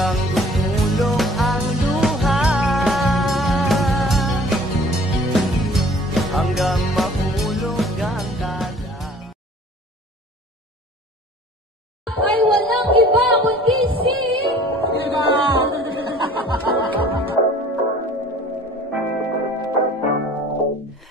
hanggang gumulong ang luha, hanggang mahulog ang dala. Ay walang iba kundi si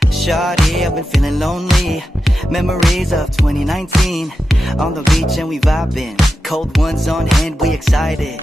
Shawty, I've been feeling lonely. Memories of 2019 on the beach and we vibing. Cold ones on hand, we excited.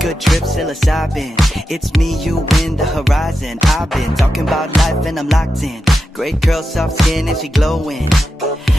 Good trip, psilocybin. It's me, you, in the horizon. I've been talking about life and I'm locked in. Great girl, soft skin and she glowing.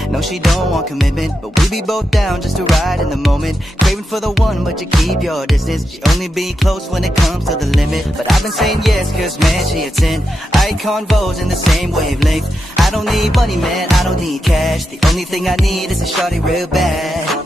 No, she don't want commitment, but we be both down just to ride in the moment. Craving for the one, but you keep your distance. She only be close when it comes to the limit. But I've been saying yes, cause man, she a 10. Icon Vo's in the same wavelength. I don't need money, man, I don't need cash. The only thing I need is a shawty real bad.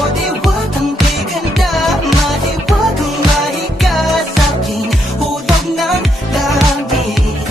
Oh, di wag kang kikanda, mahiwag kang mahiga sa'kin. Huwag nang langit.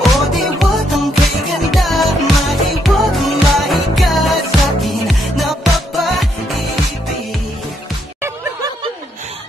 Oh, di wag kang kikanda, mahiwag kang mahiga sa'kin. Napapaibig.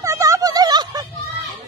Natapo na lang!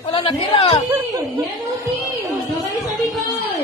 Wala natira! Yan okay! Kamay sa likod!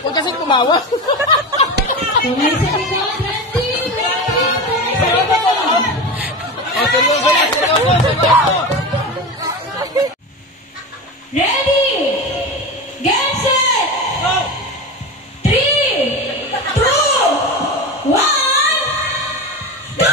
Huwag kasi tumawa! Kamay sa likod! Ready! Get set! Go! 3, 2, 1, go!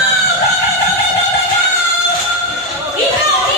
Ikot!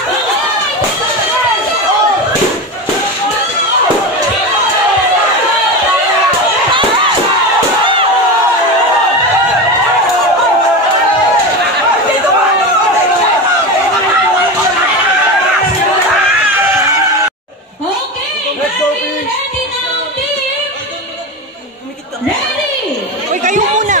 Hey! Uy, kayo muna!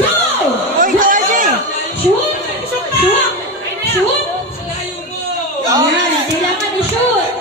Go! Uy, ikaw, RJ! Shoot! Shoot! Shoot! Yan, kailangan i-shoot!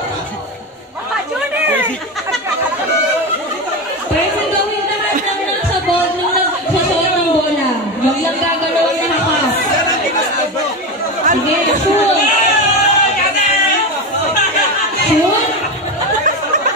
Pwede gawin lahat ng nasa ball, nung nagsasot ng bola. Huwag lang gagalawin na hakas. Sige, shoot! Shoot!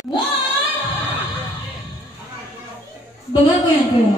1! Bagal ko yan, kuya.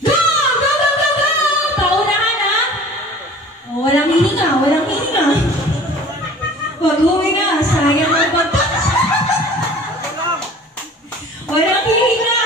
Go! Go! Go! Go! Go! Paunahan, ha? Oh, walang hihinga. Walang hihinga. Huwag huminga. Sayang ang pagtas. Walang hihinga.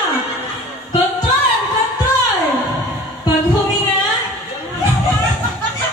Control! Control! Pag huminga.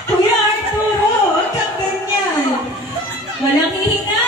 Kuya Arturo, huwag kang ganyan. Walang hihinga.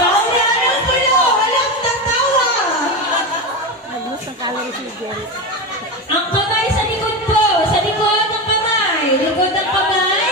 Paunahan, kuya. Walang tatawa. Ang kamay sa likod po. Sa likod ng kamay. Likod ng kamay.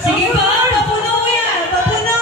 Sige po, papuno mo yan. Papuno.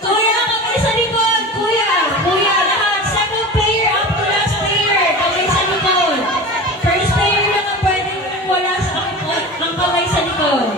Kuya, kamay sa likod. Kuya, kuya, lahat. Second player up to last player. Kamay sa likod. First player lang ang pwedeng wala ang kamay sa likod.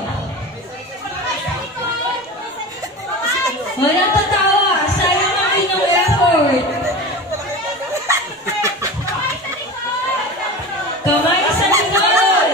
Walang tatawa. Sayang ang inyong effort. Kamay sa likod.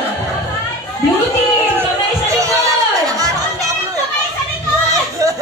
Blue team, kamay sa likod.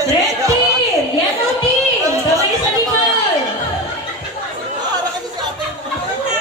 Red team, yellow team, kamay sa likod.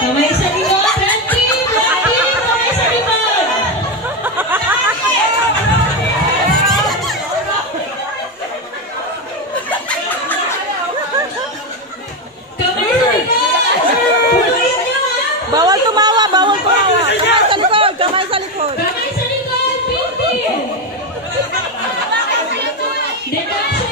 Kamay sa likod, red team.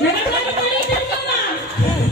Nagkakalitan ka na.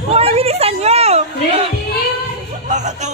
Hoy, bilisan nyo! Ready? Sige. Pasok ka.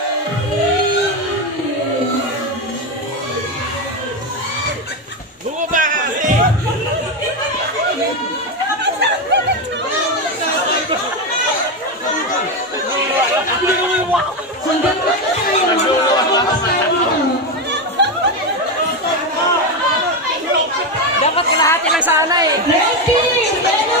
Dapat kalahati lang sana eh. Ready? Ready?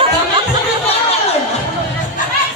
Kamay sa likod. Kamay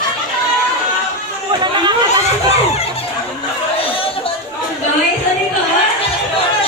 sa likod.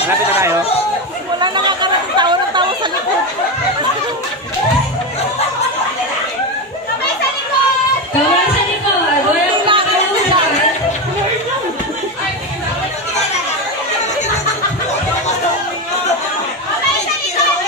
Lapit na tayo. Wala na nga karating tao ng tao sa likod. Kamay sa likod. Walang makakalusan. Kamay sa likod.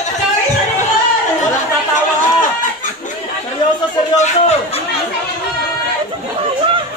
Walang tatawa ha! Seryoso, seryoso!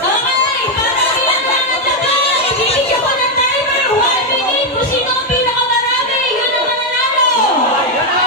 Okay, marami lang nagtatagay. Bibigyan ko ng timer. 1 minute. Kung sino ang pinakamarami, yun ang mananalo.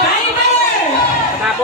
Timer.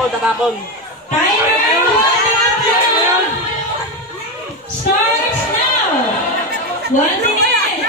Tatapon. Timer 1 starts now. 1 minute.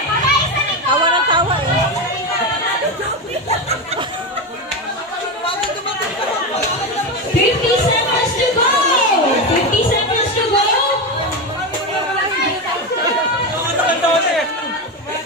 Tawa ng tawa eh. 50 seconds to go. 50 seconds to go.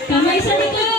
Kamay sa likod.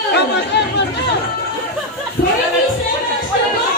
20 seconds to go.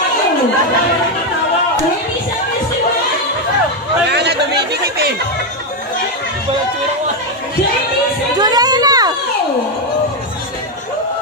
20 seconds to go. Wala na, dumidikit eh. 30 seconds Julia, to yun na. go.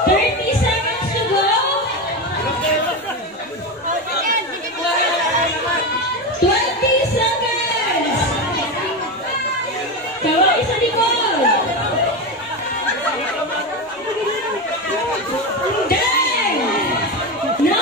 30 seconds to go. 20 seconds. Kamay sa likod. 10, 9,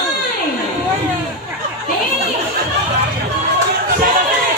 8, 7,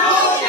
Move!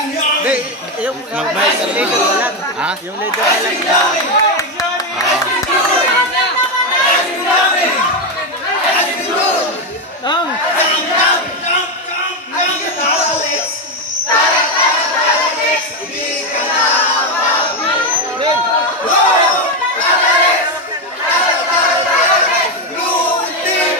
Hindi, yung leader ko lang. Ha? Yung leader ko lang.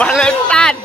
Baliktad!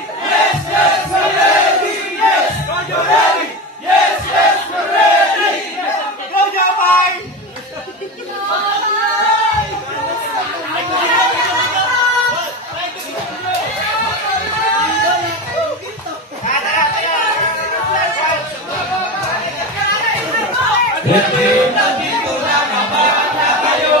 Nandito na kabata kayo,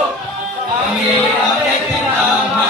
kami ang itinamahal.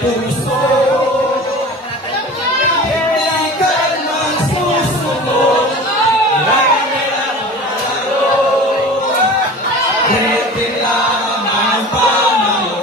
puso. Kailan man susunod, lagi nilang malaro. Ready lang ang panalo,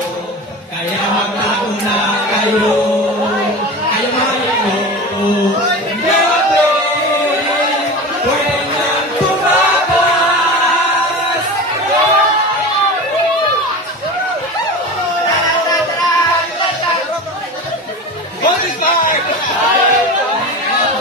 kaya magnauna kayo. Kayo mayo,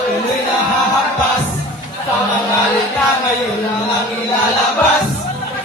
tuloy na hahampas sa mga lika ngayon lang ilalabas.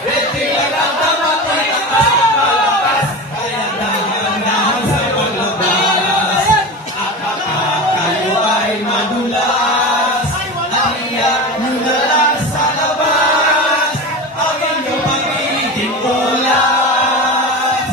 Ready lang ang dapat ay malakas, kaya dahan-dahan sa paglabas. At baka kayo ay madulas, ang iyak nyo na lang sa labas, ang inyong magiging ulas.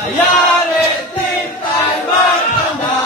Kaya ready tayo maghanda,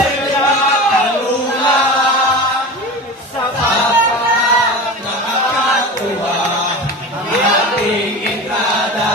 kaya kalula sa papat nakakatuwa ang ating entrada.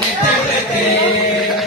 Rete-rete,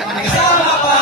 nagsama pa,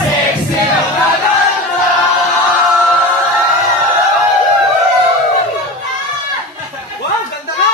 sexy ang kalanda. Wow, ganda na!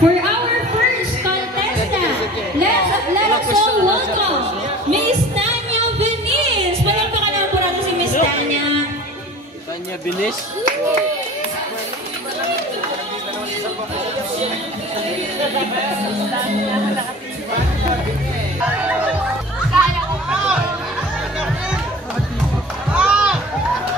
For our first contestant, let us all welcome Miss Tanya Venice. Palagpakan naman po natin si Miss Tanya. Tanya Binis.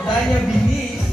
Tanya Binis.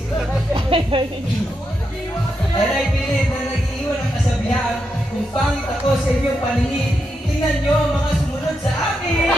Ay pilit na nag-iiwan ang kasabihan, kung pangit ako sa inyong paningin, tingnan nyo ang mga sumunod sa akin.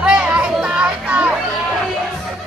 Ayan,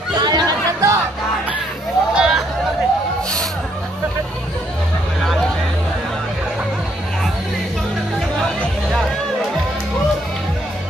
tingnan natin ang ating...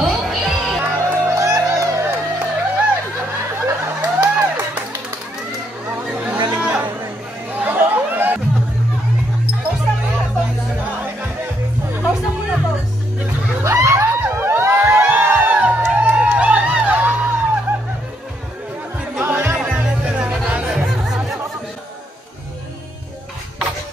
Okay.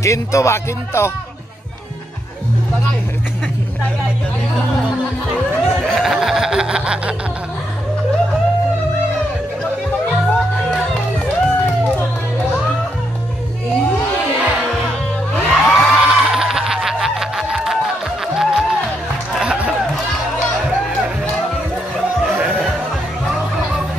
Kinto ba? Kinto.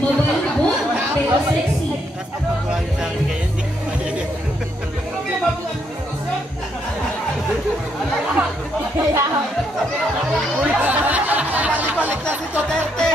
Mabalbon, pero sexy. Balik na si Duterte.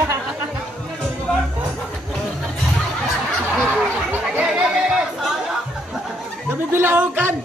Nabibilaugan.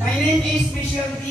My name is Mission D.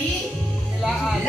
Laan.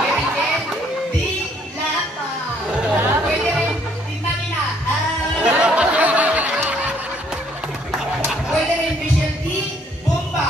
Pwede rin D. Lata. Pwede rin D. Manila. Pwede rin Mission D. Bomba.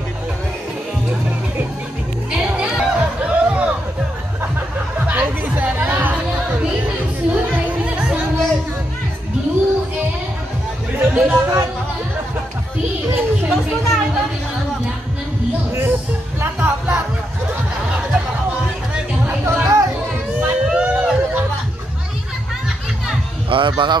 Baka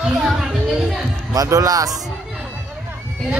Yun na, tatanggalin na. madulas. Pero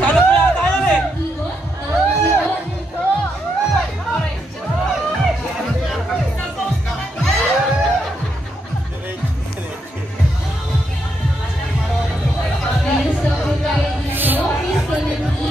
Kalap na yata yan eh. Let's go po tayo dito. Miss Timothy,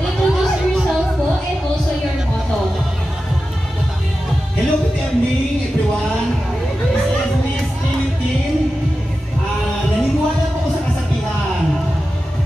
introduce yourself po and also your motto. Hello, good evening everyone. This is Miss Timothy. Naniniwala po ako sa kasabihan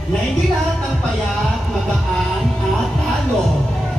na hindi lahat ng payat, magaan at talo.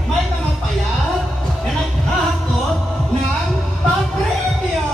May mga payat na naghahatod ng papremyo.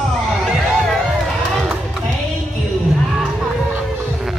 Thank you.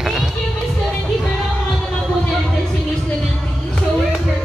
Thank you, Miss Timothy. Pero ako naman po natin si Miss Timothy showing her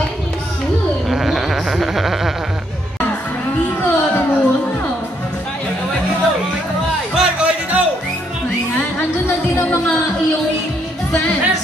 wedding suit. Dito, wow. Hoy, kaway dito! Ayan, andun na din ang mga iyong fans.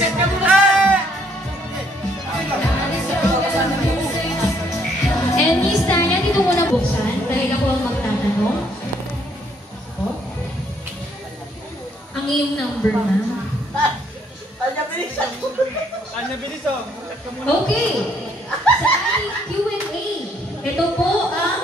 And Miss Tanya, dito mo na buksan dahil ako ang magtatanong. Oh. Ang iyong number na. Anya biliso. Okay. Sa ating Q&A, ito po ang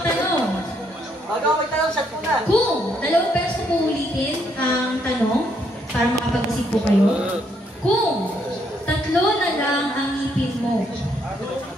tanong. Bago ako magtanong, shot muna. Kung 2 beses po ulitin ang tanong para makapag-isip po kayo. Kung 3 na lang ang ngipin mo,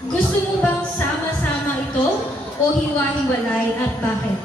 gusto mo bang sama-sama ito o hiwa-hiwalay at bakit?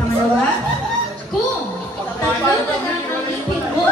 Pangalawa, kung 3 na lang ang ngipin mo,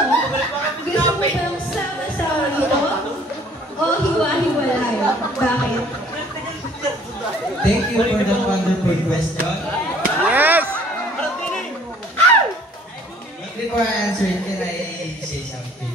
gusto mo bang sama-sama ito o hiwa-hiwalay at bakit? Thank you for that wonderful question. Yes! Before I answer it, can I say something?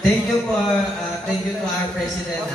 Thank you to our President,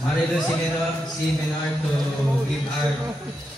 Marilu Simenor, to give our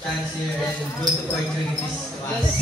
chance here and good opportunities to us.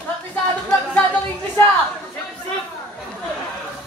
Praktisadong English ah!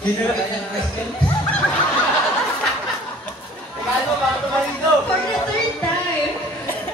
Can you repeat that question? For the 3rd time,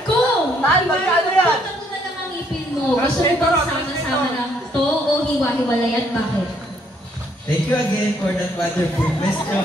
kung magkano yan? kung 3 na lang ang ngipin mo, gusto mo bang sama-sama lang to o hiwa-hiwalay at bakit? Thank you again for that wonderful question.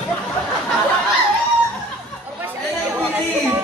And I believe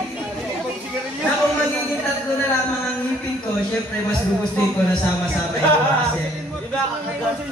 na kung magiging 3 na lamang ang ngipin ko, syempre mas gugustuhin ko na sama-sama ito kasi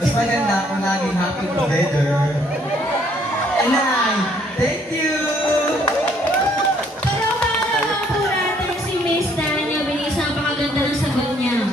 mas maganda kung laging happy together. And thank you! Pero naman po natin si Miss Tanya, bilis napakaganda ng sagot niya.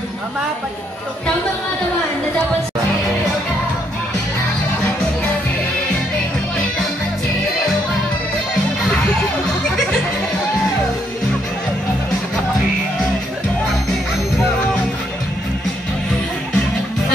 Tama nga naman na dapat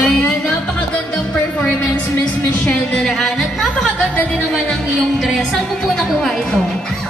Ayan, napakagandang performance, Miss Michelle Daraan. At napakaganda din naman ang iyong dress. Saan mo po nakuha ito?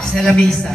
Sa Lamisa.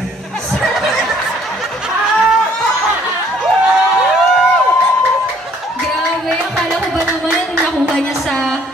Grabe, akala ko ba naman nakuha niya sa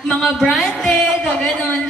mga branded o gano'n.